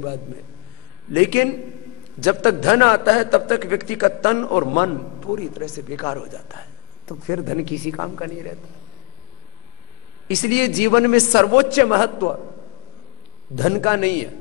बाद में। लेकिन जब तक धन आता है तब तक व्यक्ति का तन और मन पूरी तरह से बेकार हो जाता है, तो फिर धन किसी काम का नहीं रहता। इसलिए जीवन में सर्वोच्च महत्व धन का नहीं है।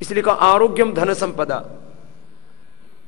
इसलिए कहा आरोग्यम धन संपदा,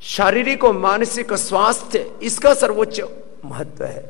शारीरिक और मानसिक स्वास्थ्य इसका सर्वोच्च महत्व है।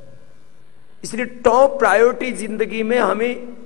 इसलिए टॉप प्रायोरिटी जिंदगी में हमें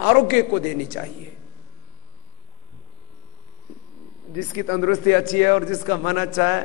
आरोग्य को देनी चाहिए। जिसकी तंदुरुस्ती अच्छी है और जिसका मन अच्छा है,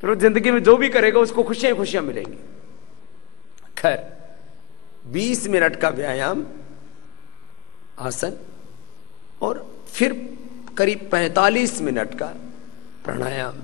फिर वो जिंदगी में जो भी करेगा उसको खुशियां खुशियां मिलेंगी। खैर, 20 मिनट का व्यायाम, आसन, और फिर करीब 45 मिनट का प्राणायाम,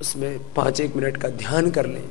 उसमें 5-1 मिनट का ध्यान कर लें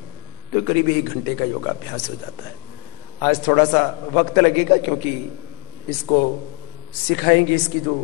तो करीब 1 घंटे का योगाभ्यास हो जाता है। आज थोड़ा सा वक्त लगेगा क्योंकि इसको सिखाएंगे, इसकी जो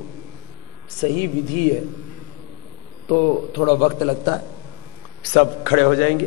सही विधि है तो थोड़ा वक्त लगता है। सब खड़े हो जाएंगे।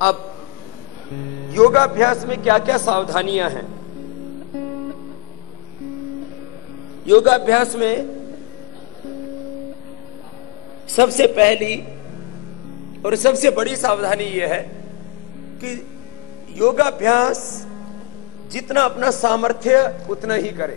अब योगाभ्यास में क्या क्या सावधानियां हैं? योगाभ्यास में सबसे पहली और सबसे बड़ी सावधानी यह है कि योगाभ्यास जितना अपना सामर्थ्य उतना ही करें।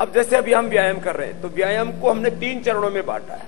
अब जैसे अभी हम व्यायाम कर रहे हैं तो व्यायाम को हमने 3 चरणों में बांटा है।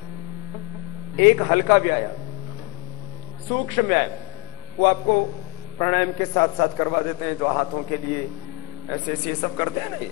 एक हल्का व्यायाम, सूक्ष्म व्यायाम, वो आपको प्राणायाम के साथ साथ करवा देते हैं, जो हाथों के लिए ऐसे ऐसे सब करते हैं ना, ये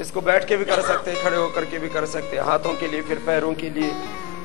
इसको बैठ के भी कर सकते हैं, खड़े होकर के भी कर सकते हैं, हाथों के लिए, फिर पैरों के लिए।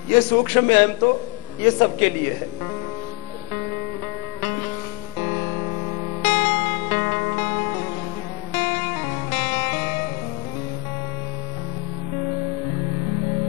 ये सूक्ष्म व्यायाम तो ये सबके लिए है।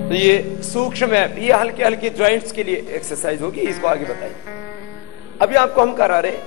तो ये सूक्ष्म व्यायाम, ये हल्के हल्के जॉइंट्स के लिए एक्सरसाइज होगी, इसको आगे बताइए। अभी आपको हम करा रहे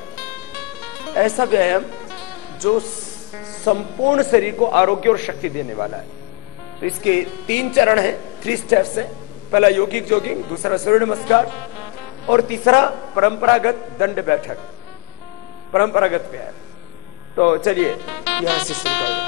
ऐसा व्यायाम जो संपूर्ण शरीर को आरोग्य और शक्ति देने वाला है। तो इसके 3 चरण हैं, 3 स्टेप्स हैं। पहला योगिक जॉगिंग, दूसरा सूर्य नमस्कार, और तीसरा परंपरागत दंड बैठक, परंपरागत व्यायाम। तो चलिए यहां से शुरू करें।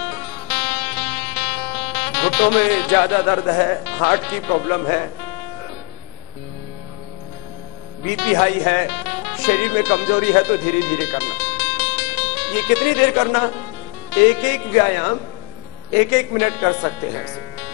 घुटनों में ज्यादा दर्द है, हार्ट की प्रॉब्लम है, बीपी हाई है, शरीर में कमजोरी है, तो धीरे धीरे करना। ये कितनी देर करना? एक एक व्यायाम 1-1 मिनट कर सकते हैं।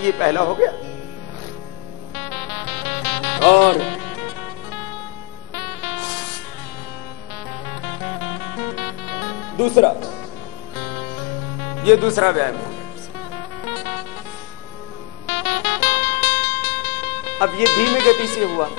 ये पहला हो गया। और दूसरा, ये दूसरा व्यायाम हो गया। अब ये धीमी गति से हुआ,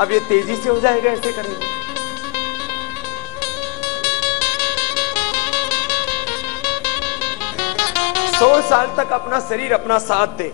अब ये तेजी से हो जाएगा, ऐसे करेंगे। सौ साल तक अपना शरीर अपना साथ दे।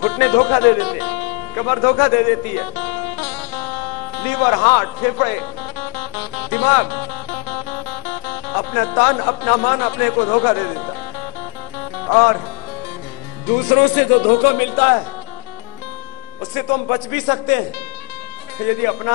घुटने धोखा दे देते हैं, कमर धोखा दे देती है, लीवर, हार्ट, फेफड़े, दिमाग, अपना तन, अपना मन अपने को धोखा दे देता है। और दूसरों से जो धोखा मिलता है उससे तो हम बच भी सकते हैं। यदि अपना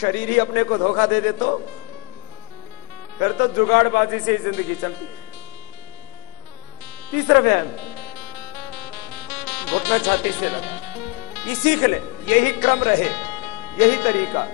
शरीर ही अपने को धोखा दे दे तो फिर तो जुगाड़बाजी से ही जिंदगी चलती है। तीसरा व्यायाम, घुटना छाती से लगा। ये सीख ले, यही क्रम रहे, यही तरीका।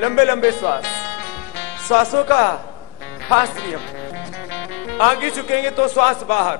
लंबे लंबे श्वास, श्वासों का खास नियम। आगे झुकेंगे तो श्वास बाहर,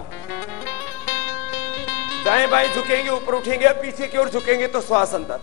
दाएं बाएं झुकेंगे, ऊपर उठेंगे, पीछे की ओर झुकेंगे तो श्वास अंदर।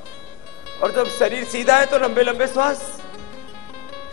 और जब शरीर सीधा है तो लंबे लंबे श्वास।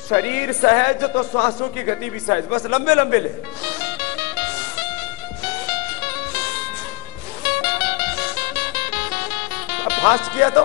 शरीर सहज तो श्वासों की गति भी सहज, बस लंबे लंबे ले। अब फास्ट किया तो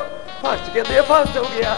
ये फास्ट हो गया।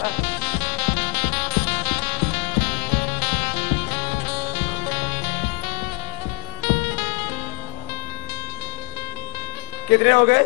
कितने हो गए?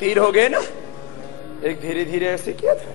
3 हो गए ना। एक धीरे धीरे ऐसे किया था,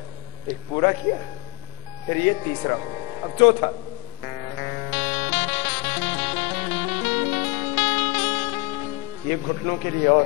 एक पूरा किया, फिर ये तीसरा हो गया। अब चौथा, ये घुटनों के लिए। और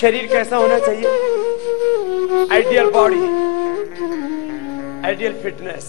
शरीर कैसा होना चाहिए? आइडियल बॉडी, आइडियल फिटनेस,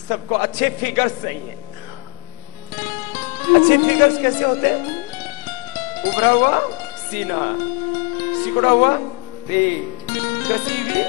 सबको अच्छे फिगर्स चाहिए। अच्छे फिगर्स कैसे होते हैं? उभरा हुआ सीना, सिकुड़ा हुआ पेट, कसी हुई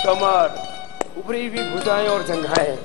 कमर, उभरी हुई भुजाएं और जंघाएं,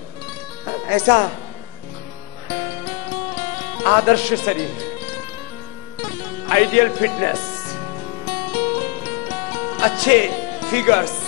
ऐसा आदर्श शरीर, आइडियल फिटनेस, अच्छे फिगर्स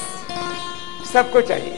सबको चाहिए।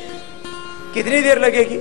कितनी देर लगेगी?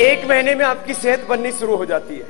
1 महीने में आपकी सेहत बननी शुरू हो जाती है।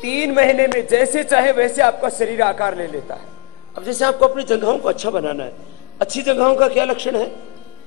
3 महीने में जैसे चाहे वैसे आपका शरीर आकार ले लेता है। अब जैसे आपको अपनी जंघाओं को अच्छा बनाना है, अच्छी जंघाओं का क्या लक्षण है?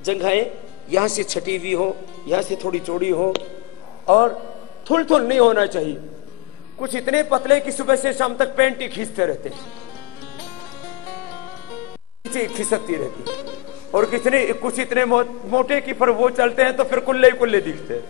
जंघाएं यहां से छटी हुई हो, यहां से थोड़ी चौड़ी हो, और थुल थुल नहीं होना चाहिए। कुछ इतने पतले कि सुबह से शाम तक पैंट ही खींचते रहते, खिसकती रहती, और कितने कुछ इतने मोटे कि फिर वो चलते हैं तो फिर कुल्ले कुल्ले दिखते हैं।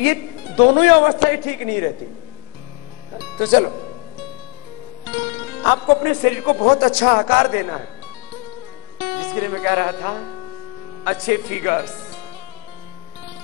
ये दोनों ही अवस्थाएं ठीक नहीं रहती। तो चलो, आपको अपने शरीर को बहुत अच्छा आकार देना है, जिसके लिए मैं कह रहा था अच्छे फिगर्स।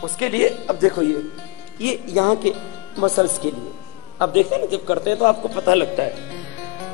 उसके लिए अब देखो, ये यहाँ के मसल्स के लिए अब देखते हैं ना, जब करते हैं तो आपको पता लगता है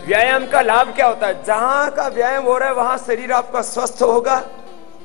व्यायाम का लाभ क्या होता है। जहां का व्यायाम हो रहा है वहां शरीर आपका स्वस्थ होगा,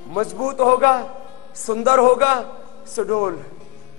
मजबूत होगा, सुंदर होगा, सुडौल,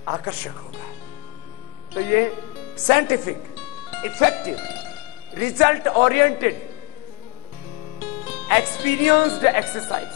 आकर्षक होगा। तो ये scientific, effective, result oriented, experienced exercise,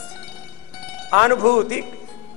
अनुभूतिक,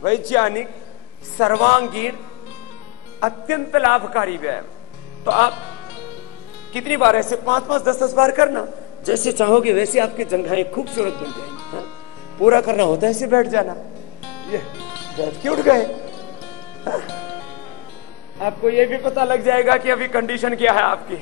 वैज्ञानिक, सर्वांगीण, अत्यंत लाभकारी व्यायाम। तो आप कितनी बार ऐसे 5-5, 10-10 बार करना, जैसे चाहोगे वैसे आपकी जंघाएं खूबसूरत बन जाएंगी। पूरा करना होता है ऐसे बैठ जाना, ये बैठ के उठ गए। आपको ये भी पता लग जाएगा कि अभी कंडीशन क्या है आपकी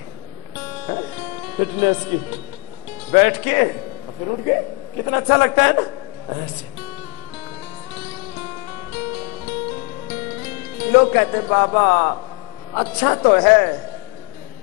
फिटनेस की। बैठ के और फिर उठ गए, कितना अच्छा लगता है ना ऐसे। लोग कहते हैं बाबा अच्छा तो है,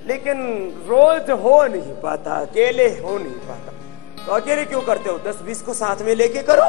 लेकिन रोज हो नहीं पाता, अकेले हो नहीं पाता। तो अकेले क्यों करते हो? 10-20 को साथ में लेके करो,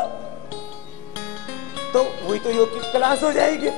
तो वही तो योग की क्लास हो जाएगी।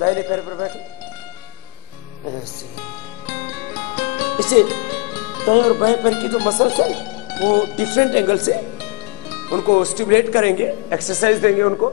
दाहिने पैर पर बैठो ऐसे, इसे दाएं और बाएं पैर की जो मसल्स है वो डिफरेंट एंगल से उनको स्टिमुलेट करेंगे, एक्सरसाइज देंगे उनको,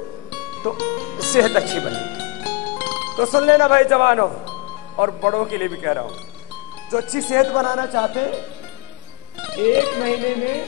तो सेहत अच्छी बनेगी। तो सुन लेना भाई जवानों, और बड़ों के लिए भी कह रहा हूं, जो अच्छी सेहत बनाना चाहते हैं 1 महीने में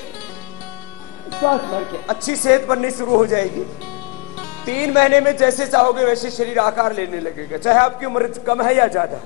श्वास भर के अच्छी सेहत बननी शुरू हो जाएगी। 3 महीने में जैसे चाहोगे वैसे शरीर आकार लेने लगेगा, चाहे आपकी उम्र कम है या ज्यादा।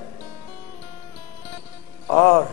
और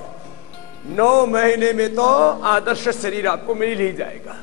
9 महीने में तो आदर्श शरीर आपको मिल ही जाएगा।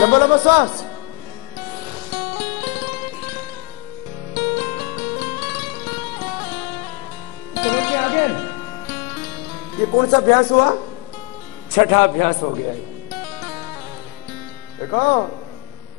लंबा लंबा श्वास, चलो के आगे। ये कौन सा अभ्यास हुआ? 6ठा अभ्यास हो गया। देखो,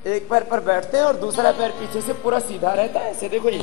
एक पैर पर बैठते हैं और दूसरा पैर पीछे से पूरा सीधा रहता है ऐसे। देखो ये,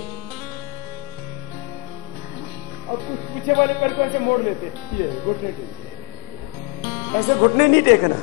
और कुछ पीछे वाले पैर को ऐसे मोड़ लेते, ये घुटने टेक, ऐसे घुटने नहीं टेकना,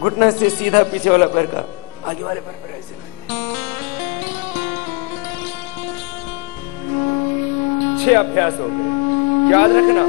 घुटने से सीधा पीछे वाला पैर का आगे वाले पैर पर ऐसे। 6 अभ्यास हो गए। याद रखना,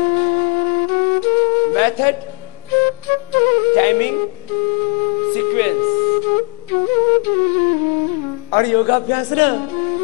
मेथड, टाइमिंग, सीक्वेंस। और योगाभ्यास ना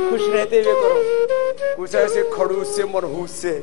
खुश रहते हुए करो, कुछ ऐसे खड़ूस से मनहूस से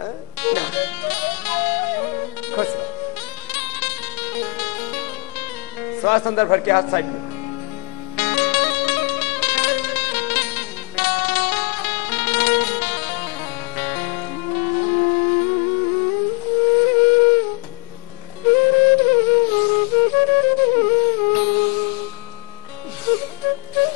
ना, खुश रहो। श्वास अंदर भर के हाथ साइड में।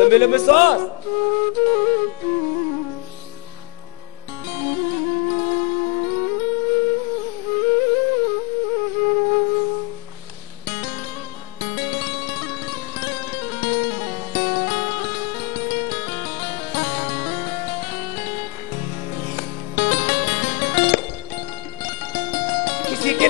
लंबे लंबे श्वास।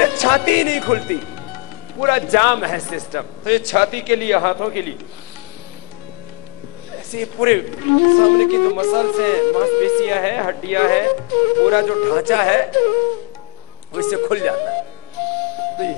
लेकिन छाती ही नहीं खुलती, पूरा जाम है सिस्टम। तो ये छाती के लिए, हाथों के लिए ऐसे पूरे सामने की जो मसल्स है, मांसपेशियां है, हड्डियां है, पूरा जो ढांचा है वो इससे खुल जाता है। तो ये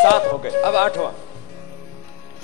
7 हो गए। अब 8वां,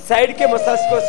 साइड के मसल्स को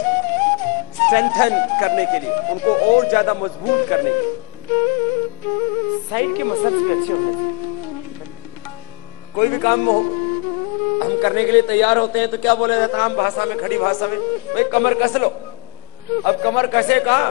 स्ट्रेंथन करने के लिए, उनको और ज्यादा मजबूत करने के लिए साइड के मसल्स भी अच्छे होने चाहिए। कोई भी काम हम करने के लिए तैयार होते हैं तो क्या बोला जाता है आम भाषा में, खड़ी भाषा में, भाई कमर कस लो। अब कमर कसे कहा,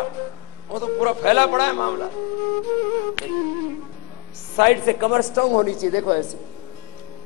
वो तो पूरा फैला पड़ा है मामला। साइड से कमर स्ट्रांग होनी चाहिए। देखो ऐसे,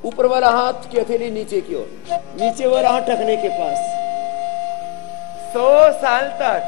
ऊपर वाला हाथ की हथेली नीचे की ओर, नीचे वाला हाथ टखने के पास। 100 साल तक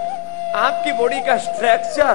आपकी बॉडी का स्ट्रक्चर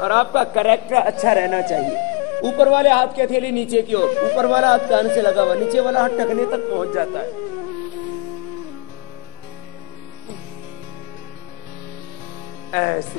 और आपका कैरेक्टर अच्छा रहना चाहिए। ऊपर वाले हाथ की हथेली नीचे की ओर, ऊपर वाला हाथ कान से लगा हुआ, नीचे वाला हाथ टखने तक पहुंच जाता है। ऐसे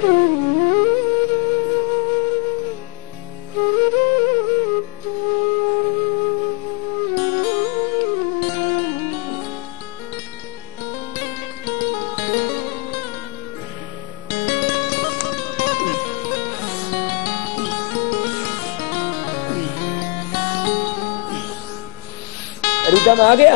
रिदम आ गया।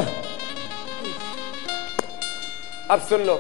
अब सुन लो,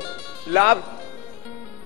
लाभ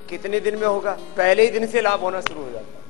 कितने दिन में होगा? पहले ही दिन से लाभ होना शुरू हो जाता है।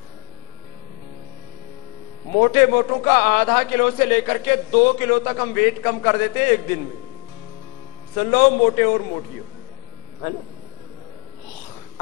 मोटे मोटों का आधा किलो से लेकर के 2 किलो तक हम वेट कम कर देते हैं एक दिन में। सुन लो, मोटे और मोटियों, है ना,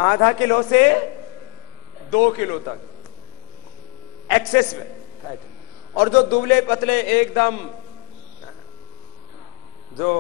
आधा किलो से 2 किलो तक एक्सेस में फैट। और जो दुबले पतले एकदम, जो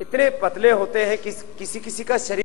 इतने पतले होते हैं कि किसी किसी का शरीर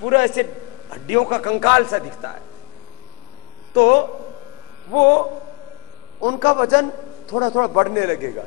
पूरा ऐसे हड्डियों का कंकाल सा दिखता है, तो वो उनका वजन थोड़ा थोड़ा बढ़ने लगेगा।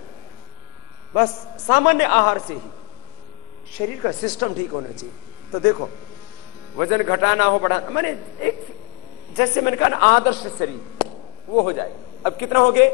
बस सामान्य आहार से ही शरीर का सिस्टम ठीक होना चाहिए। तो देखो, वजन घटाना हो बढ़ाना, मैंने एक जैसे मैंने कहा ना, आदर्श शरीर वो हो जाए। अब कितना हो गए?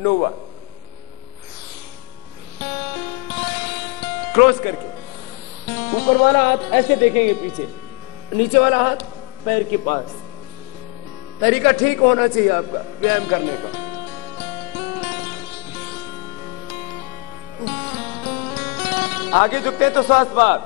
9वां, क्लोज करके ऊपर वाला हाथ ऐसे देखेंगे पीछे, नीचे वाला हाथ पैर के पास। तरीका ठीक होना चाहिए आपका व्यायाम करने का। आगे झुकते हैं तो श्वास बाहर,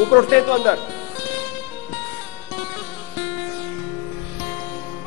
ऊपर उठते हैं तो अंदर।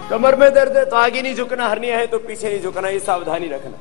कमर में दर्द है तो आगे नहीं झुकना, हर्निया है तो पीछे नहीं झुकना, ये सावधानी रखना।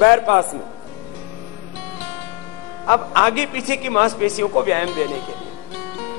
पैर पास में। अब आगे पीछे की मांसपेशियों को व्यायाम देने के लिए,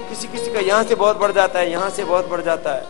किसी किसी का यहां से बहुत बढ़ जाता है, यहां से बहुत बढ़ जाता है,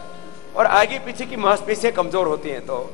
और आगे पीछे की मांसपेशियां कमजोर होती हैं, तो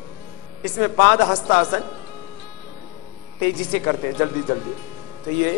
इसमें पाद हस्तासन तेजी से करते हैं, जल्दी जल्दी। तो ये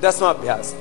10वां अभ्यास।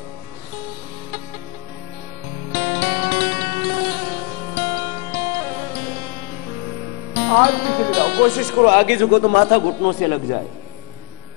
आज पीछे जाओ, कोशिश करो आगे झुको तो माथा घुटनों से लग जाए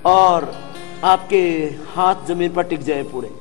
और आपके हाथ जमीन पर टिक जाए पूरे।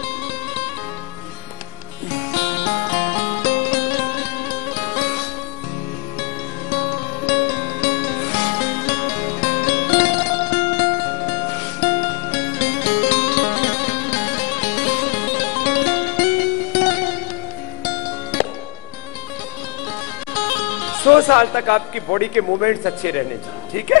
साल तक आपकी बॉडी के मूवमेंट्स अच्छे रहने चाहिए, ठीक है?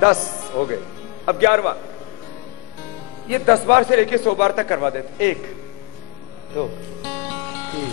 10 हो गए। अब 11वां, ये 10 बार से लेके 100 बार तक करवा देते। 1 2 3,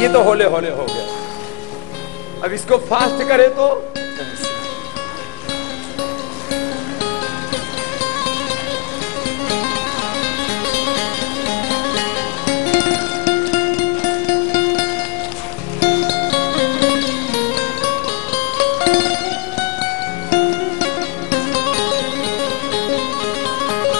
ये तो होले होले हो गया। अब इसको फास्ट करें तो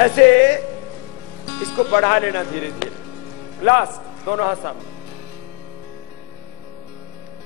ऐसे इसको बढ़ा लेना धीरे धीरे। लास्ट, दोनों हाथ सामने।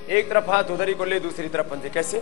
एक तरफ हाथ उधर ही को ले, दूसरी तरफ पंजे। कैसे?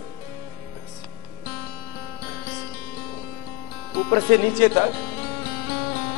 ऊपर से नीचे तक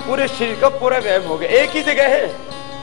पूरे शरीर का पूरा व्यायाम हो गया। एक ही जगह है,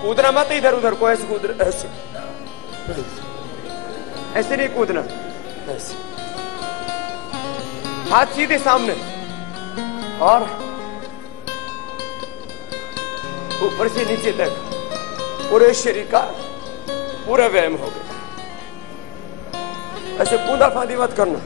कूदना मत इधर उधर को, ऐसे कूद, ऐसे नहीं कूदना, ऐसे हाथ सीधे सामने और ऊपर से नीचे तक पूरे शरीर का पूरा व्यायाम हो गया। ऐसे कूदा फांदी मत करना।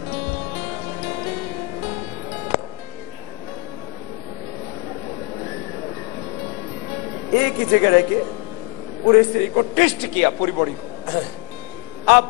एक ही जगह रह के पूरे शरीर को टेस्ट किया, पूरी बॉडी को। अब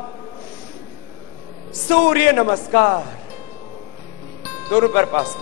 सूर्य नमस्कार, दोनों पैर पास।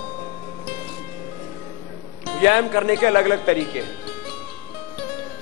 व्यायाम करने के अलग अलग तरीके हैं।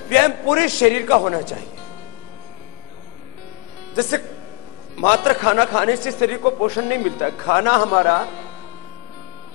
व्यायाम पूरे शरीर का होना चाहिए। जैसे मात्र खाना खाने से शरीर को पोषण नहीं मिलता है। खाना हमारा,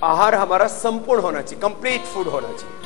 आहार हमारा संपूर्ण होना चाहिए, कंप्लीट फूड होना चाहिए।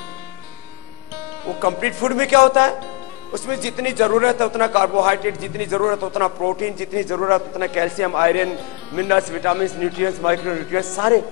वो कंप्लीट फूड में क्या होता है? उसमें जितनी जरूरत है उतना कार्बोहाइड्रेट, जितनी जरूरत है उतना प्रोटीन, जितनी जरूरत है उतना calcium, iron, minerals, vitamin, nutrients, micro nutrients, सारे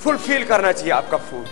फुलफिल करना चाहिए आपका फूड।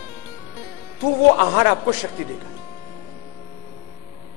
तो वो आहार आपको शक्ति देगा।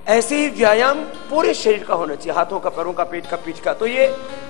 ऐसे ही व्यायाम पूरे शरीर का होना चाहिए, हाथों का, पैरों का, पेट का, पीठ का। तो ये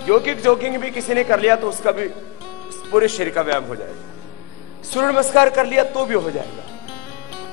योगिक जॉगिंग भी किसी ने कर लिया तो उसका भी पूरे शरीर का व्यायाम हो जाएगा। सूर्य नमस्कार कर लिया तो भी हो जाएगा।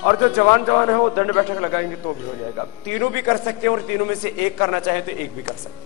और जो जवान है वो दंड बैठक लगाएंगे तो भी हो जाएगा। तीनों भी कर सकते हैं और तीनों में से एक करना चाहे तो एक भी कर सकते हैं।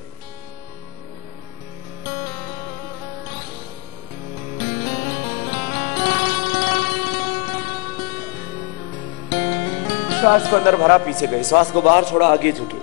श्वास को अंदर भरा, पीछे गए, श्वास को बाहर छोड़ा, आगे झुके।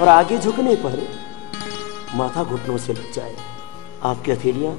और आगे झुकने पर माथा घुटनों से लग जाए, आपकी हथेलियां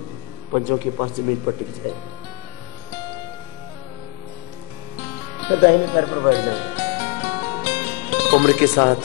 पंजों के पास जमीन पर टिक जाए। फिर दाहिने पैर पर बैठ जाए। उम्र के साथ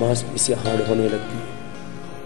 मांसपेशियां हार्ड होने लगती है,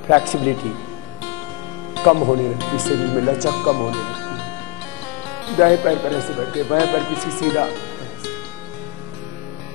फ्लेक्सिबिलिटी कम होने लगती है, शरीर में लचक कम होने लगती है। दाएं पैर पर ऐसे बैठ गए, बाएं पैर पीछे सीधा,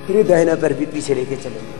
फिर दाहिना पैर भी पीछे लेके चलेंगे।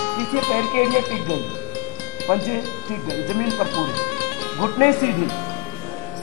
पीछे पैर के एरिया टिक गए, पंजे टिक गए जमीन पर पूरे, घुटने सीधे,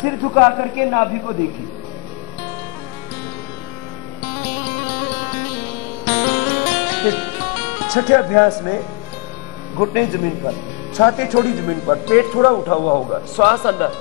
सिर झुका करके नाभि को देखिए। छठे अभ्यास में घुटने जमीन पर, छाती छोड़ी जमीन पर, पेट थोड़ा उठा हुआ होगा, श्वास अंदर।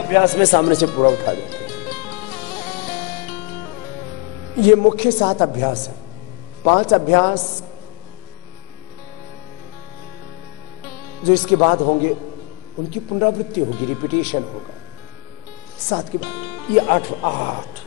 अभ्यास में सामने से पूरा उठा देते हैं। ये मुख्य 7 अभ्यास है। 5 अभ्यास जो इसके बाद होंगे उनकी पुनरावृत्ति होगी, रिपीटेशन होगा। 7 के बाद ये 8।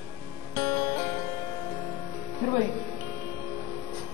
फिर वही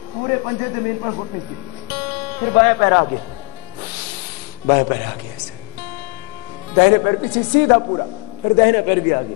पूरे पंजे जमीन पर, घुटने की, फिर बायां पैर आगे, बायां पैर आगे ऐसे, दाहिने पैर पीछे सीधा पूरा, फिर दाहिना पैर भी आगे।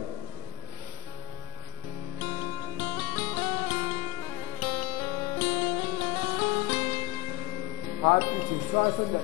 हाथ पीछे, श्वास अंदर,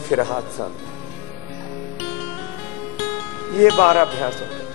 फिर हाथ सामने। ये 12 अभ्यास होते हैं।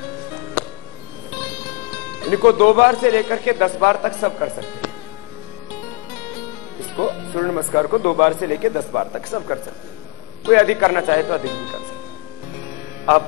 इनको 2 बार से लेकर के 10 बार तक सब कर सकते हैं। इसको सूर्य नमस्कार को 2 बार से लेकर 10 बार तक सब कर सकते हैं। कोई अधिक करना चाहे तो अधिक भी कर सकते हैं। अब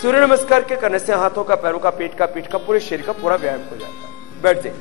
सूर्य नमस्कार के करने से हाथों का, पैरों का, पेट का, पीठ का, पूरे शरीर का पूरा व्यायाम हो जाता है। बैठ जाइए।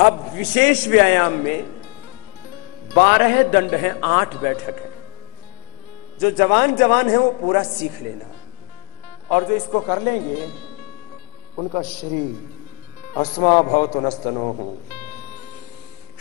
अब विशेष व्यायाम में 12 दंड हैं, 8 बैठक है। जो जवान है वो पूरा सीख लेना, और जो इसको कर लेंगे उनका शरीर अस्मा भवतो नस्तनो हो,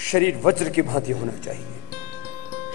शरीर वज्र की भांति होना चाहिए।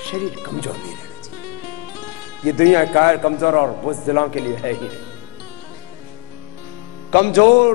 शरीर कमजोर नहीं रहना चाहिए। ये दुनिया कायर, कमजोर और बुज़दिलों के लिए है ही नहीं। कमजोर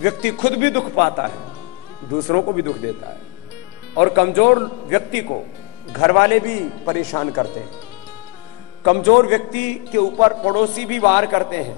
व्यक्ति खुद भी दुख पाता है, दूसरों को भी दुख देता है, और कमजोर व्यक्ति को घर वाले भी परेशान करते हैं। कमजोर व्यक्ति के ऊपर पड़ोसी भी वार करते हैं।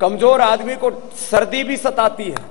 कमजोर आदमी को सर्दी भी सताती है,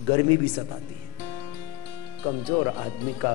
गर्मी भी सताती है। कमजोर आदमी का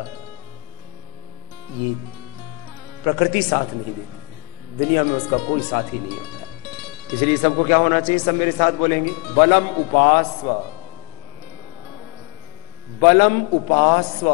ये प्रकृति साथ नहीं देती, दुनिया में उसका कोई साथ ही नहीं होता है। इसलिए सबको क्या होना चाहिए, सब मेरे साथ बोलेंगे, बलम उपास्व, बलम उपास्व,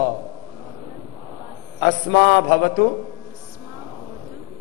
अस्मा भवतु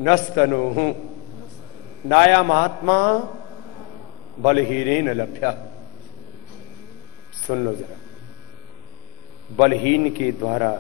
नस्तनुः नायमात्मा बलहीन लभ्य। सुन लो जरा, बलहीन के द्वारा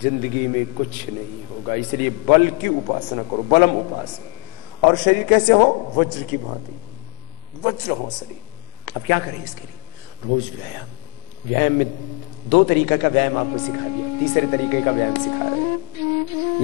जिंदगी में कुछ नहीं होगा, इसलिए बल की उपासना करो, बलम उपासना। और शरीर कैसे हो, वज्र की भांति, वज्र हो शरीर। अब क्या करें इसके लिए, रोज व्यायाम। व्यायाम में दो तरीका का व्यायाम आपको सिखा दिया, तीसरे तरीके का व्यायाम सिखा रहे हैं।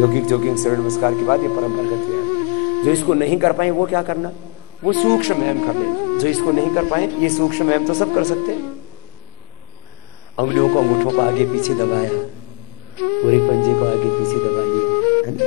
योगिक जोगिंग सूर्य नमस्कार के बाद ये परंपरागत व्यायाम। जो इसको नहीं कर पाए वो क्या करना, वो सूक्ष्म व्यायाम कर ले। जो इसको नहीं कर पाए, ये सूक्ष्म व्यायाम तो सब कर सकते हैं। अंगुलियों को अंगूठों को आगे पीछे दबाया, पूरे पंजे को आगे पीछे दबा लिया, है ना।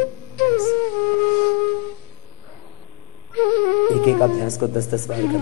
एक एक अभ्यास को 10-10 बार कर लेना।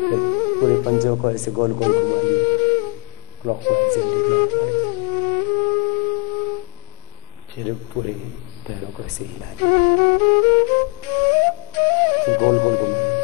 फिर पूरे पंजों को ऐसे गोल गोल घुमा लिया, क्लॉकवाइज एंटी क्लॉकवाइज। फिर पूरे पैरों को ऐसे हिला लिया, गोल गोल घुमा लिया।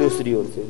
दूसरी ओर से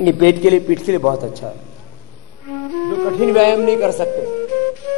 ये पेट के लिए, पीठ के लिए बहुत अच्छा है। जो कठिन व्यायाम नहीं कर सकते,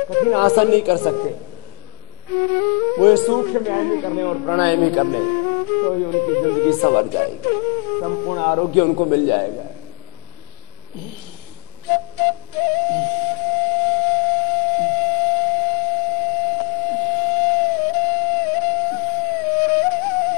कठिन आसन नहीं कर सकते, वो सूक्ष्म व्यायाम ही कर ले और प्राणायाम ही कर ले, तो ही उनकी जिंदगी संवर जाएगी, संपूर्ण आरोग्य उनको मिल जाएगा।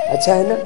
अच्छा है ना।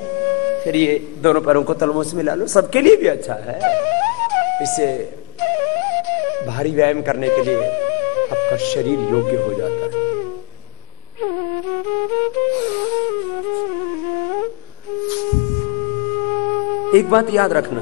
फिर ये दोनों पैरों को तलवों से मिला लो, सबके लिए भी अच्छा है। इससे भारी व्यायाम करने के लिए आपका शरीर योग्य हो जाता है। एक बात याद रखना,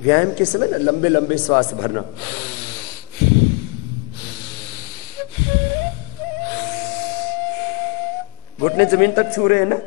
व्यायाम के समय ना लंबे लंबे श्वास भरना। घुटने जमीन तक छू रहे हैं ना।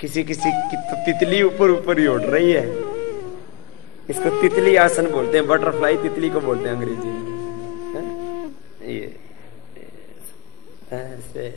किसी किसी की तो तितली ऊपर ऊपर ही उड़ रही है, इसको तितली आसन बोलते हैं, बटरफ्लाई तितली को बोलते हैं अंग्रेजी में। ये ऐसे,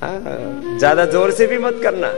हाँ, ज्यादा जोर से भी मत करना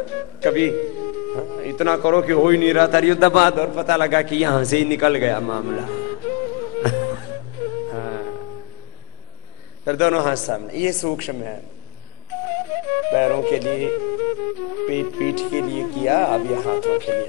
कभी। हाँ, इतना करो कि हो ही नहीं रहा था, ये दबा दो और पता लगा कि यहां से ही निकल गया मामला। हाँ, फिर दोनों हाथ सामने, ये सूक्ष्म है। पैरों के लिए, पीठ के लिए किया, अब ये हाथों के लिए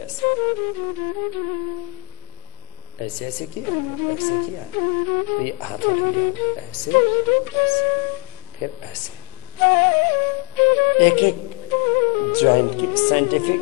ऐसे ऐसे किया, ऐसे किया, तो ये हाथों के लिए ऐसे, ऐसे, फिर ऐसे। एक एक जॉइंट की साइंटिफिक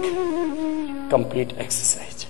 कंप्लीट एक्सरसाइज।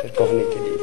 फिर कहने के लिए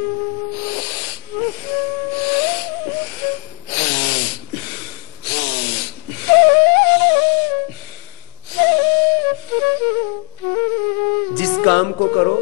जिस काम को करो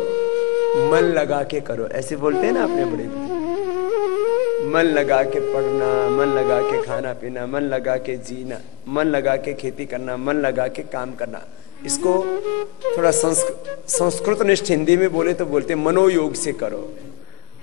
मन लगा के करो, ऐसे बोलते हैं ना अपने बड़े बड़े। मन लगा के पढ़ना, मन लगा के खाना पीना, मन लगा के जीना, मन लगा के खेती करना, मन लगा के काम करना। इसको थोड़ा संस्कृतनिष्ठ हिंदी में बोले तो बोलते हैं मनोयोग से करो।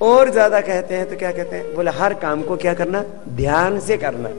और ज्यादा कहते हैं तो क्या कहते हैं, बोले हर काम को क्या करना, ध्यान से करना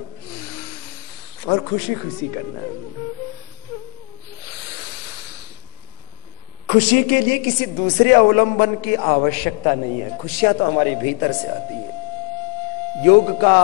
और खुशी खुशी करना। खुशी के लिए किसी दूसरे अवलंबन की आवश्यकता नहीं है, खुशियां तो हमारे भीतर से आती है। योग का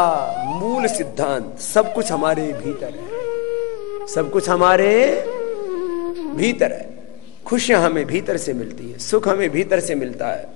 मूल सिद्धांत, सब कुछ हमारे भीतर है, सब कुछ हमारे भीतर है। खुशियां हमें भीतर से मिलती है, सुख हमें भीतर से मिलता है,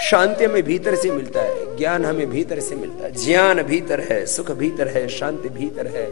शांति हमें भीतर से मिलता है, ज्ञान हमें भीतर से मिलता है। ज्ञान भीतर है, सुख भीतर है, शांति भीतर है,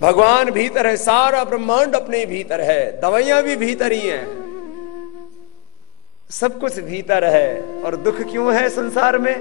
भगवान भीतर है, सारा ब्रह्मांड अपने भीतर है, दवाइयां भी भीतर ही हैं, सब कुछ भीतर है। और दुख क्यों है संसार में,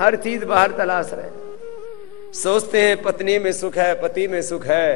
हर चीज बाहर तलाश रहे। सोचते हैं पत्नी में सुख है, पति में सुख है,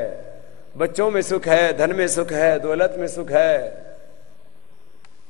बच्चों में सुख है, धन में सुख है, दौलत में सुख है।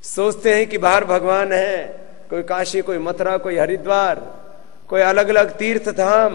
सोचते हैं कि बाहर भगवान है, कोई काशी, कोई मथुरा, कोई हरिद्वार, कोई अलग अलग तीर्थ धाम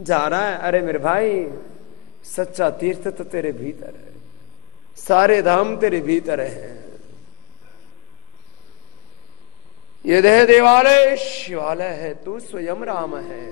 जा रहा है। अरे मेरे भाई, सच्चा तीर्थ तो तेरे भीतर है, सारे धाम तेरे भीतर हैं। ये देह देवालय शिवालय है, तू स्वयं राम है,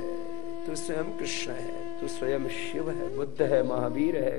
तू स्वयं कृष्ण है, तू स्वयं शिव है, बुद्ध है, महावीर है,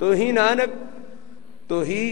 तो ही नानक, तो ही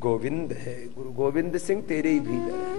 गोविंद है। गुरु गोविंद सिंह तेरे ही भीतर है,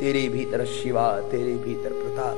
तेरे भीतर शिवा, तेरे भीतर प्रताप,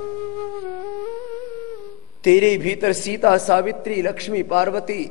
तेरे भीतर सीता, सावित्री, लक्ष्मी, पार्वती,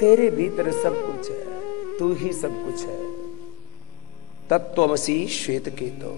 तेरे भीतर सब कुछ है, तू ही सब कुछ है। तत्त्वमसि श्वेत केतो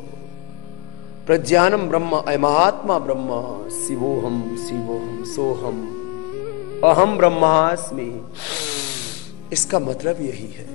प्रज्ञानम ब्रह्म अयमात्मा ब्रह्म शिवोहम शिवोहम सोहम अहम ब्रह्मास्मि। इसका मतलब यही है।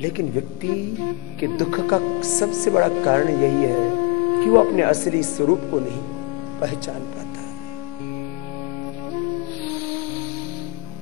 लेकिन व्यक्ति के दुख का सबसे बड़ा कारण यही है कि वो अपने असली स्वरूप को नहीं पहचान पाता।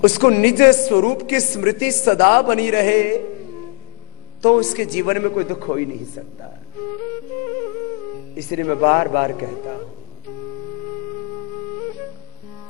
उसको निज स्वरूप की स्मृति सदा बनी रहे तो उसके जीवन में कोई दुख हो ही नहीं सकता। इसलिए मैं बार बार कहता हूं,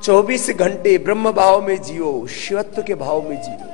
24 घंटे ब्रह्म भाव में जियो, शिवत्व के भाव में जियो,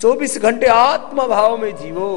24 घंटे आत्मा भाव में जियो।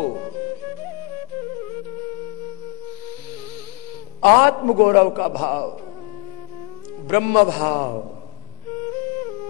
आत्म गौरव का भाव, ब्रह्म भाव,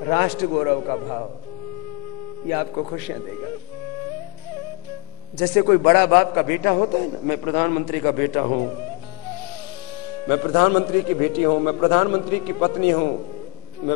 राष्ट्र गौरव का भाव, यह आपको खुशियां देगा। जैसे कोई बड़ा बाप का बेटा होता है ना, मैं प्रधानमंत्री का बेटा हूं, मैं प्रधानमंत्री की बेटी हूं, मैं प्रधानमंत्री की पत्नी हूं, मैं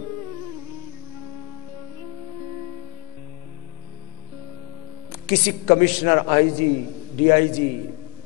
किसी commissioner, IG, DIG,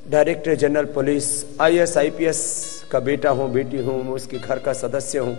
director general police, IAS, IPS का बेटा हूं, बेटी हूं, मैं उसके घर का सदस्य हूं।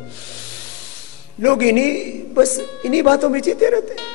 लोग बस इन्हीं बातों में जीते रहते हैं।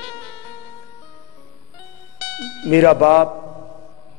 मेरा बाप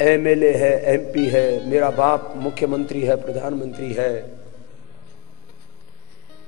एमएलए है, एमपी है, मेरा बाप मुख्यमंत्री है, प्रधानमंत्री है,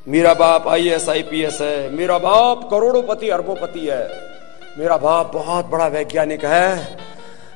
मेरा बाप आईएएस, आईपीएस है, मेरा बाप करोड़ोंपति अरबोंपति है, मेरा बाप बहुत बड़ा वैज्ञानिक है।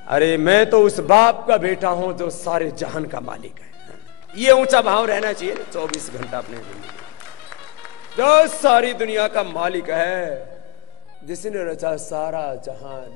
अरे मैं तो उस बाप का बेटा हूं जो सारे जहान का मालिक है। ये ऊंचा भाव रहना चाहिए ना 24 घंटा अपने जिंदगी, जो सारी दुनिया का मालिक है, जिसने रचा सारा जहान,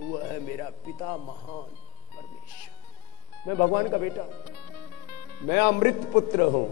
वो है मेरा पिता महान परमेश्वर। मैं भगवान का बेटा हूं, मैं अमृत पुत्र हूं,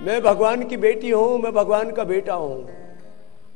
मैं भगवान की बेटी हूं, मैं भगवान का बेटा हूं,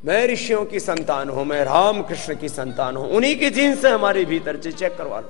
मैं ऋषियों की संतान हूं, मैं राम कृष्ण की संतान हूं। उन्हीं की जीन्स है हमारे भीतर, चेक करवा लो।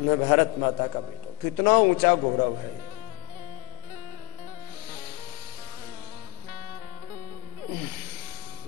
मैं भारत माता का बेटा हूं। कितना ऊंचा गौरव है।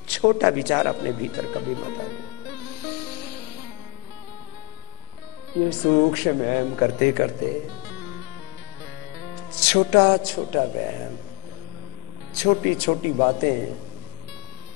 छोटा विचार अपने भीतर कभी मत आए। ये सूक्ष्म व्यायाम करते करते, छोटा छोटा व्यायाम, छोटी छोटी बातें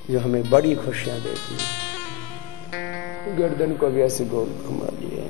जो हमें बड़ी खुशियां देती हैं। गर्दन को भी ऐसे गोल घुमा लिया।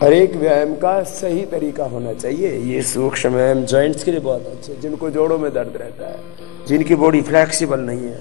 हर एक व्यायाम का सही तरीका होना चाहिए। ये सूक्ष्म व्यायाम जॉइंट्स के लिए बहुत अच्छे, जिनको जोड़ों में दर्द रहता है, जिनकी बॉडी फ्लेक्सिबल नहीं है,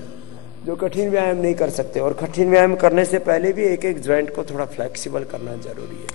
जो कठिन व्यायाम नहीं कर सकते। और कठिन व्यायाम करने से पहले भी एक एक जॉइंट को थोड़ा फ्लेक्सिबल करना जरूरी है।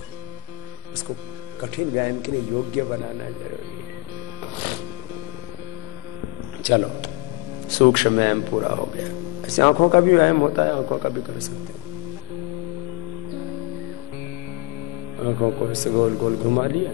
उसको कठिन व्यायाम के लिए योग्य बनाना जरूरी है। चलो, सूक्ष्म व्यायाम पूरा हो गया। ऐसे आंखों का भी व्यायाम होता है, आंखों का भी कर सकते हैं। आंखों को ऐसे गोल गोल घुमा लिया।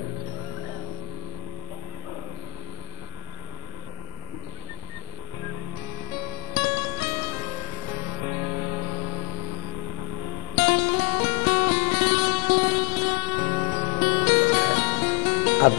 अब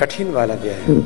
कठिन वाला व्यायाम,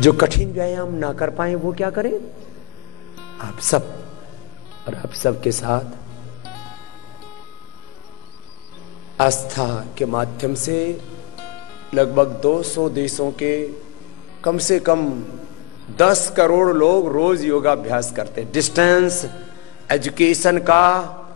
जो कठिन व्यायाम ना कर पाए वो क्या करें? आप सब और आप सब के साथ आस्था के माध्यम से लगभग 200 देशों के कम से कम 10 करोड़ लोग रोज योगाभ्यास करते हैं। डिस्टेंस एजुकेशन का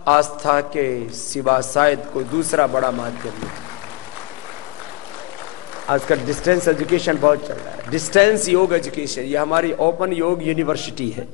आस्था के सिवा शायद कोई दूसरा बड़ा माध्यम नहीं। आजकल डिस्टेंस एजुकेशन बहुत चल रहा है, डिस्टेंस योग एजुकेशन। ये हमारी ओपन योग यूनिवर्सिटी है।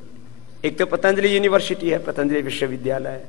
एक तो पतंजलि यूनिवर्सिटी है, पतंजलि विश्वविद्यालय है।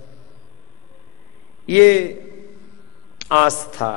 ये आस्था,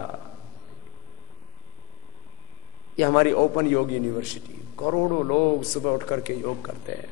ये हमारी ओपन योग यूनिवर्सिटी। करोड़ों लोग सुबह उठ करके योग करते हैं,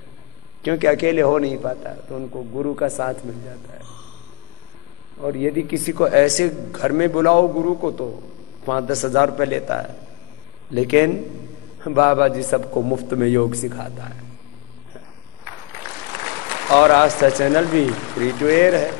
क्योंकि अकेले हो नहीं पाता तो उनको गुरु का साथ मिल जाता है। और यदि किसी को ऐसे घर में बुलाओ गुरु को तो 5-10 हजार रुपये लेता है, लेकिन बाबा जी सबको मुफ्त में योग सिखाता है। और आस्था चैनल भी फ्री टू एयर है।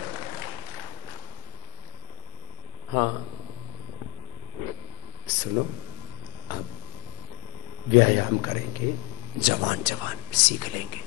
हाँ सुनो, अब व्यायाम करेंगे, जवान जवान सीख लेंगे,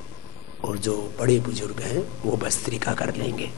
और जो बड़े बुजुर्ग हैं वो भस्त्रिका कर लेंगे।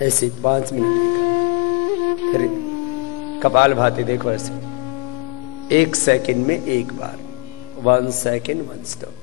ऐसे 5 मिनट, फिर कपाल भाती देखो ऐसे 1 सेकंड में एक बार, 1 सेकंड 1 स्टॉप।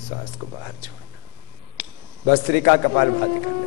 सांस को बाहर छोड़ना, भस्त्रिका कपाल भाती कर लेना।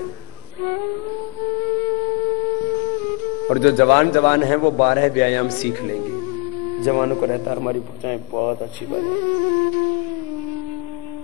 और जो जवान हैं वो 12 व्यायाम सीख लेंगे। जवानों को रहता है हमारी भुजाएं बहुत अच्छी बने,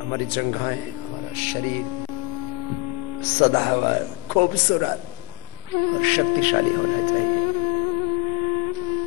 हमारी जंघाएं, हमारा शरीर सदा खूबसूरत और शक्तिशाली होना चाहिए।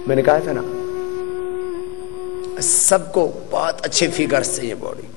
मैंने कहा था ना, सबको बहुत अच्छे फिगर्स चाहिए, बॉडी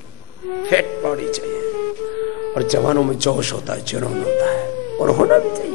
फिट बॉडी चाहिए। और जवानों में जोश होता है, जुनून होता है, और होना भी चाहिए।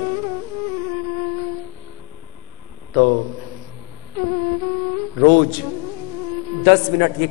तो रोज 10 मिनट, ये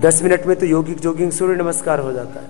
10 मिनट में तो योगिक जोगिंग सूर्य नमस्कार हो जाता है।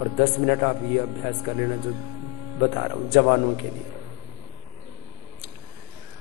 और 10 मिनट आप ये अभ्यास कर लेना जो बता रहा हूं जवानों के लिए।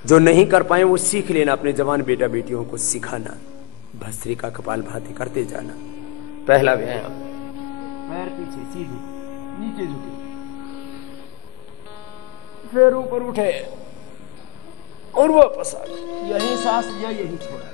जो नहीं कर पाए वो सीख लेना, अपने जवान बेटा बेटियों को सिखाना। भस्त्रिका कपाल भाती करते जाना। पहला व्यायाम, पैर पीछे सीधे, नीचे झुके, फिर ऊपर उठे और वापस आ गए। यही सांस लिया, यही छोड़ा।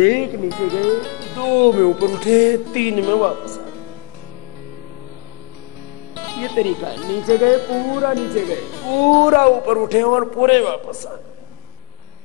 एक नीचे गए, 2 में ऊपर उठे, 3 में वापस आ गए। ये तरीका है। नीचे गए, पूरा नीचे गए, पूरा ऊपर उठे और पूरे वापस आ गए।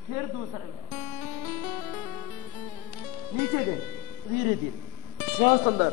फिर दूसरे में नीचे गए, धीरे धीरे श्वास अंदर,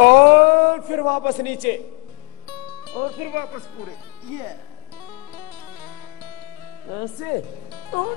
और फिर वापस नीचे, और फिर वापस पूरे। ये ऐसे, और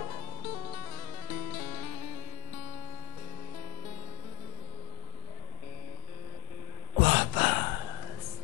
वापस।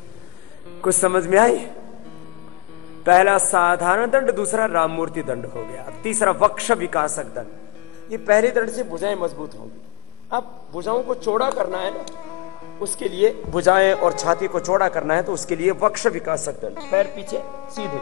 कुछ समझ में आई? पहला साधारण दंड, दूसरा राम मूर्ति दंड हो गया। अब तीसरा वक्ष विकासक दंड। ये पहले दंड से भुजाएं मजबूत होंगी। अब भुजाओं को चौड़ा करना है ना, उसके लिए भुजाएं और छाती को चौड़ा करना है, तो उसके लिए वक्ष विकासक दंड। पैर पीछे सीधे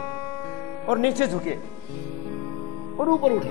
और नीचे झुके और ऊपर उठे,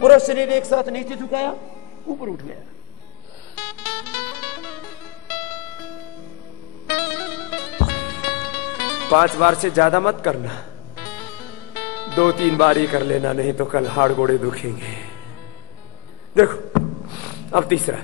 पूरा शरीर एक साथ नीचे झुकाया, ऊपर उठ गया। पांच बार से ज्यादा मत करना, 2-3 बार ही कर लेना, नहीं तो कल हाड़ गोड़े दुखेंगे। देखो अब तीसरा,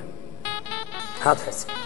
हाथ ऐसे।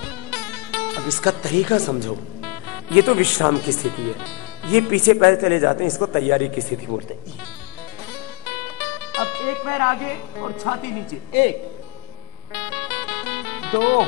अब इसका तरीका समझो। ये तो विश्राम की स्थिति है, ये पीछे पैर चले जाते हैं, इसको तैयारी की स्थिति बोलते हैं। अब एक पैर आगे और छाती नीचे, 1 2,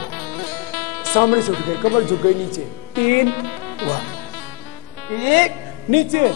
सामने से उठ गए, कमर झुक गई नीचे, 3, वाह, 1 नीचे,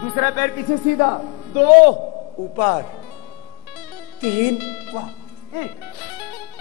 दूसरा पैर पीछे सीधा, 2 ऊपर, 3 वाह, 1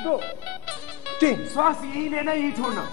2 3। श्वास यही लेना, यही छोड़ना।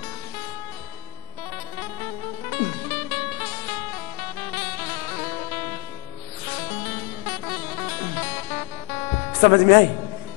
समझ में आई?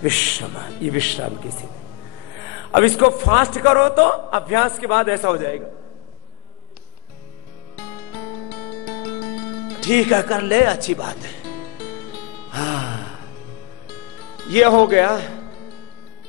विश्राम, ये विश्राम की स्थिति। अब इसको फास्ट करो तो अभ्यास के बाद ऐसा हो जाएगा। ठीक है, कर ले, अच्छी बात है। हाँ, ये हो गया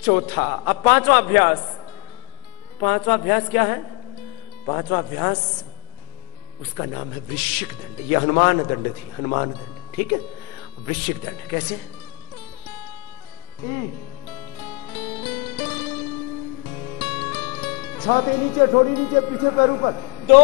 चौथा। अब पांचवा अभ्यास। पांचवा अभ्यास क्या है? पांचवा अभ्यास, उसका नाम है वृश्चिक दंड। ये हनुमान दंड थी, हनुमान दंड, ठीक है। वृश्चिक दंड कैसे? छाती नीचे, ठोड़ी नीचे, पीछे पैर ऊपर, 2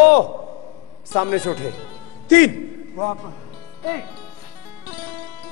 सामने से उठे, 3 वापस, 1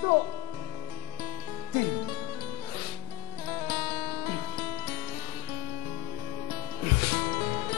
2 3।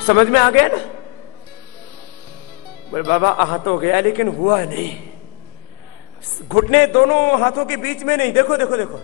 समझ में आ गया ना? बोले बाबा आ तो गया लेकिन हुआ नहीं। घुटने दोनों हाथों के बीच में नहीं, देखो देखो देखो,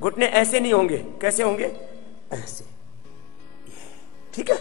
घुटने ऐसे नहीं होंगे। कैसे होंगे? ऐसे, ठीक है।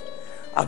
अब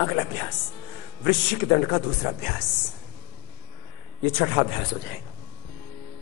अगला अभ्यास, वृश्चिक दंड का दूसरा अभ्यास, ये छठा अभ्यास हो जाएगा।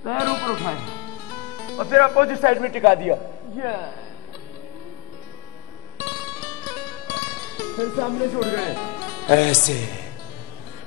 पैर ऊपर उठाए और फिर अपोजिट साइड में टिका दिया, फिर सामने से उठ गए ऐसे,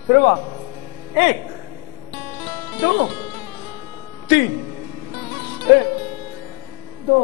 फिर वाह, 1 2 3, 1 2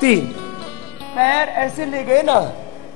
3। पैर ऐसे ले गए ना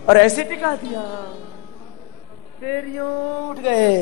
और ऐसे टिका दिया, फिर यूं उठ गए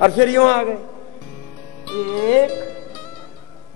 और फिर यूं आ गए, 1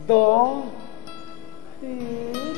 2 3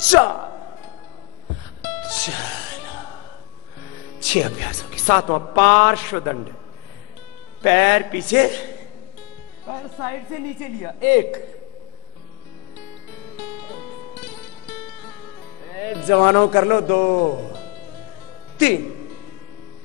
4। 6 अभ्यास होगी। 7वां पार्श्व दंड, पैर पीछे, पैर साइड से नीचे लिया, 1 जवानों कर लो, 2 3,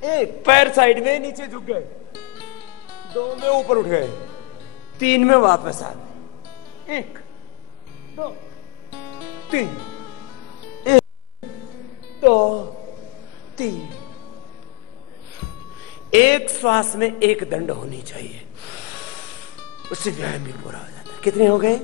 1 पैर साइड में नीचे झुक गए, 2 में ऊपर उठ गए, 3 में वापस आ गए, 1 2 3, 1 2 3। एक श्वास में एक दंड होनी चाहिए, उससे व्यायाम भी पूरा हो जाता है। कितने हो गए?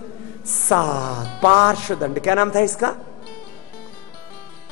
7 पार्श्व दंड। क्या नाम था इसका?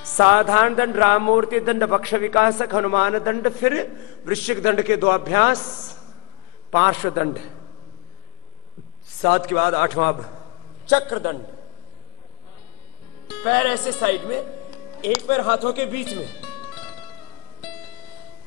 साधारण दंड, राममूर्ति दंड, वक्ष विकासक, हनुमान दंड, फिर वृश्चिक दंड के 2 अभ्यास, पार्श्व दंड। 7 के बाद 8वां चक्र दंड। पैर ऐसे साइड में, एक पैर हाथों के बीच में,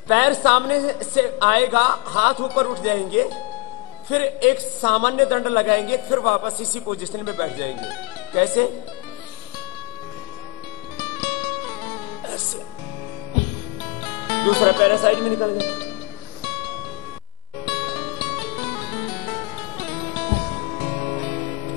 पैर सामने से आएगा, हाथ ऊपर उठ जाएंगे, फिर एक सामान्य दंड लगाएंगे, फिर वापस इसी पोजीशन में बैठ जाएंगे। कैसे? ऐसे। दूसरा पैर साइड में निकल गया,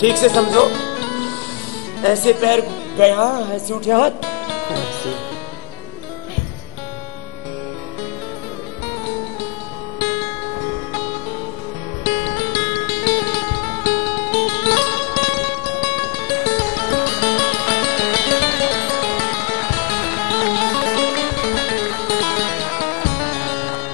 ठीक से समझो। ऐसे पैर गया, ऐसे उठे हाथ, ऐसे।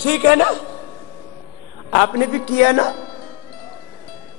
ठीक है ना? आपने भी किया ना?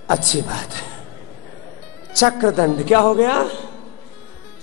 अच्छी बात है। चक्र दंड क्या हो गया?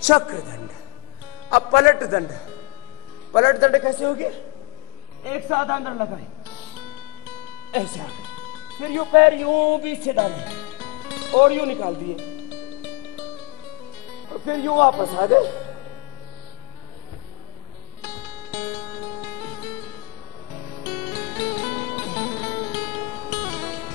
चक्र दंड। अब पलट दंड। पलट दंड कैसे हो गया? एक साथ अंदर लगाए, ऐसे आ गए, फिर यूं पैर यूं बीच से डाले और यूं निकाल दिए और फिर यूं वापस आ गए।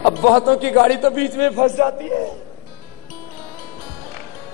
अब बहुतों की गाड़ी तो बीच में फंस जाती है,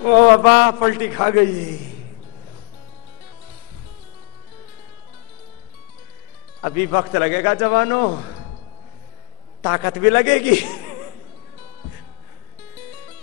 ओ बाबा पलटी खा गई। अभी वक्त लगेगा जवानों, ताकत भी लगेगी।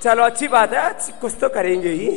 चलो अच्छी बात है, कुछ तो करेंगे ही।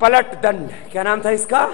पलट दंड, क्या नाम था इसका?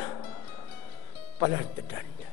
पलट दंड।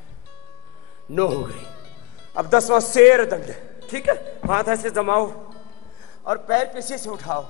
9 हो गई। अब 10वां शेर दंड। ठीक है, हाथ ऐसे जमाओ और पैर पीछे से उठाओ।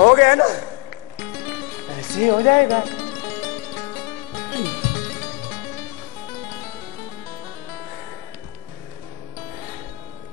हो गया ना, ऐसे ही हो जाएगा।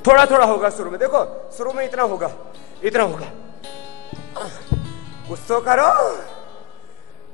थोड़ा थोड़ा होगा शुरू में, देखो शुरू में इतना होगा, इतना होगा, कुछ तो करो।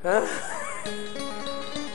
हाँ?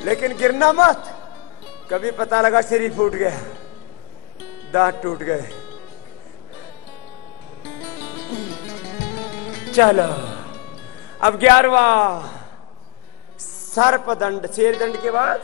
लेकिन गिरना मत, कभी पता लगा शरीर फूट गया, दांत टूट गए। चलो अब 11वां सर्पदंड, शेर दंड के बाद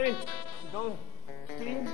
1 2 3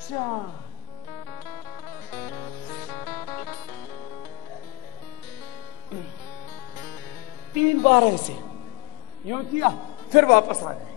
4, तीन बार ऐसे यूं किया, फिर वापस आ गए।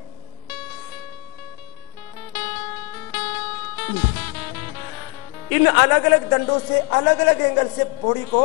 इन अलग अलग दंडों से अलग अलग एंगल से बॉडी को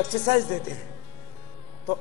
एक्सरसाइज देते हैं तो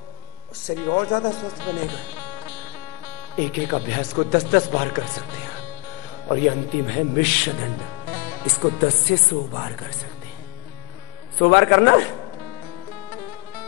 शरीर और ज्यादा स्वस्थ बनेगा। एक एक अभ्यास को 10-10 बार कर सकते हैं। और ये अंतिम है मिश्र दंड, इसको 10 से 100 बार कर सकते हैं। 100 बार करना।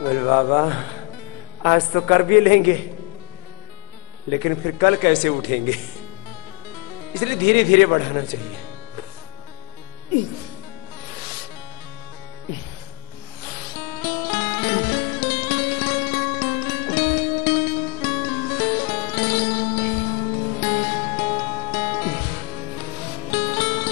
बोल बाबा आज तो कर भी लेंगे, लेकिन फिर कल कैसे उठेंगे, इसलिए धीरे धीरे बढ़ाना चाहिए।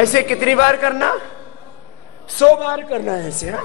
ऐसे कितनी बार करना? 100 बार करना है ऐसे। हाँ?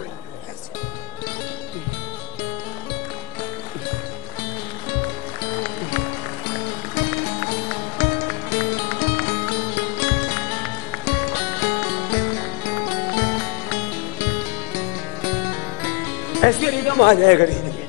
ऐसे रिदम आ जाएगा धीरे धीरे।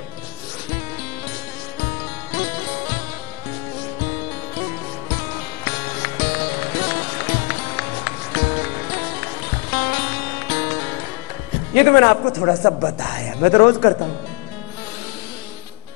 ये तो मैंने आपको थोड़ा सा बताया, मैं तो रोज करता हूं।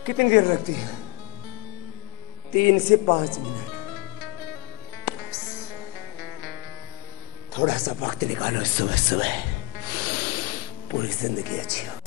कितनी देर लगती है? 3 से 5 मिनट। थोड़ा सा वक्त निकालो सुबह सुबह, पूरी जिंदगी अच्छी हो।